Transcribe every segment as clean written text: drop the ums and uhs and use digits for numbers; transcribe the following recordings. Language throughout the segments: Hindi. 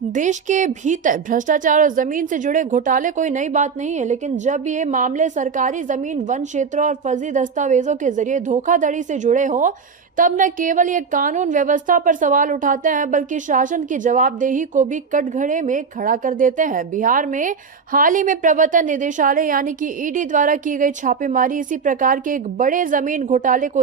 देश के भीतर भ्रष्टाचार और जमीन से जुड़े घोटाले कोई नई बात नहीं है, लेकिन जब ये मामले सरकारी जमीन, वन क्षेत्रों और फर्जी दस्तावेजों के जरिए धोखाधड़ी से जुड़े हो, तब न केवल ये कानून व्यवस्था पर सवाल उठाते हैं, बल्कि शासन की जवाबदेही को भी कटघरे में खड़ा कर देते हैं। बिहार में हाल ही में प्रवर्तन निदेशालय यानी कि ईडी द्वारा की गई छापेमारी इसी प्रकार के एक बड़े जमीन घोटाले को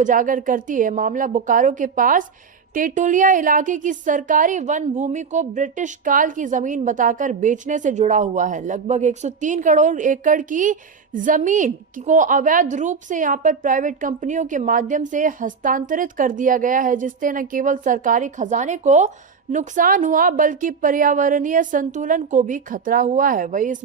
उजागर करती है। मामला बोकारो के पास टेटुलिया इलाके की सरकारी वन भूमि को ब्रिटिश काल की जमीन बताकर बेचने से जुड़ा हुआ है। लगभग 103 करोड़ एकड़ की जमीन को अवैध रूप से यहां पर प्राइवेट कंपनियों के माध्यम से हस्तांतरित कर दिया गया है, जिससे न केवल सरकारी खजाने को नुकसान हुआ बल्कि पर्यावरणीय संतुलन को भी खतरा हुआ है। वही इस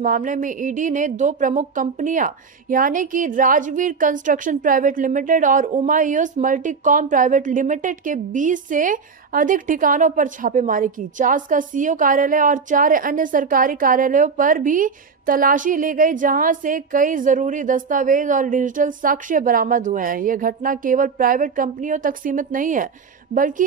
मामले में ईडी ने दो प्रमुख कंपनियां यानी कि राजवीर कंस्ट्रक्शन प्राइवेट लिमिटेड और उमायूस मल्टीकॉम प्राइवेट लिमिटेड के 20 से अधिक ठिकानों पर छापेमारी की। चास का सीईओ कार्यालय और 4 अन्य सरकारी कार्यालयों पर भी तलाशी ली गई, जहां से कई जरूरी दस्तावेज और डिजिटल साक्ष्य बरामद हुए हैं। यह घटना केवल प्राइवेट कंपनियों तक सीमित नहीं है, बल्कि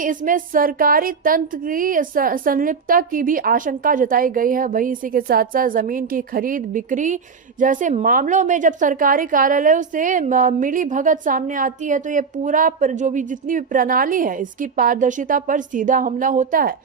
इसमें सरकारी तंत्र की संलिप्तता की भी आशंका जताई गई है। वहीं इसी के साथ साथ जमीन की खरीद बिक्री जैसे मामलों में जब सरकारी कार्यालयों से मिली भगत सामने आती है, तो ये पूरा जो भी जितनी भी प्रणाली है, इसकी पारदर्शिता पर सीधा हमला होता है।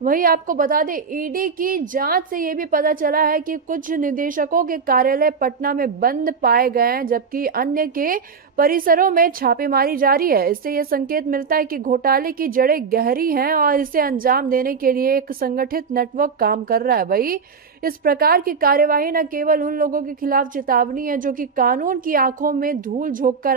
वहीं आपको बता दें, ईडी की जांच से यह भी पता चला है कि कुछ निदेशकों के कार्यालय पटना में बंद पाए गए हैं, जबकि अन्य के परिसरों में छापेमारी जारी है। इससे यह संकेत मिलता है कि घोटाले की जड़ें गहरी हैं और इसे अंजाम देने के लिए एक संगठित नेटवर्क काम कर रहा है। वही इस प्रकार की कार्यवाही न केवल उन लोगों के खिलाफ चेतावनी है जो कि कानून की आंखों में धूल झोंककर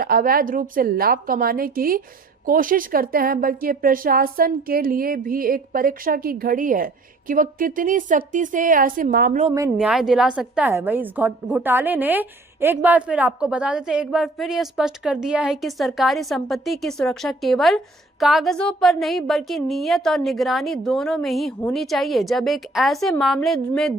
अवैध रूप से लाभ कमाने की कोशिश करते हैं, बल्कि ये प्रशासन के लिए भी एक परीक्षा की घड़ी है कि वह कितनी सख्ती से ऐसे मामलों में न्याय दिला सकता है। वही इस घोटाले ने एक बार फिर आपको बता देते, एक बार फिर यह स्पष्ट कर दिया है कि सरकारी संपत्ति की सुरक्षा केवल कागजों पर नहीं बल्कि नीयत और निगरानी दोनों में ही होनी चाहिए। जब एक ऐसे मामले में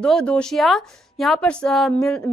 दो दोषियां यहाँ पर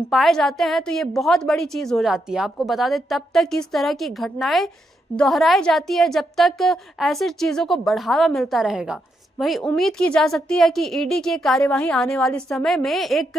पाए जाते हैं, तो ये बहुत बड़ी चीज हो जाती है। आपको बता दें, तब तक इस तरह की घटनाएं दोहराई जाती है जब तक ऐसी चीजों को बढ़ावा मिलता रहेगा। वही उम्मीद की जा सकती है कि ईडी की कार्यवाही आने वाले समय में एक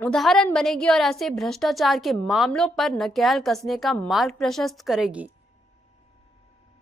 उदाहरण बनेगी और ऐसे भ्रष्टाचार के मामलों पर नकेल कसने का मार्ग प्रशस्त करेगी।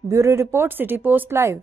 Bureau report, city post live.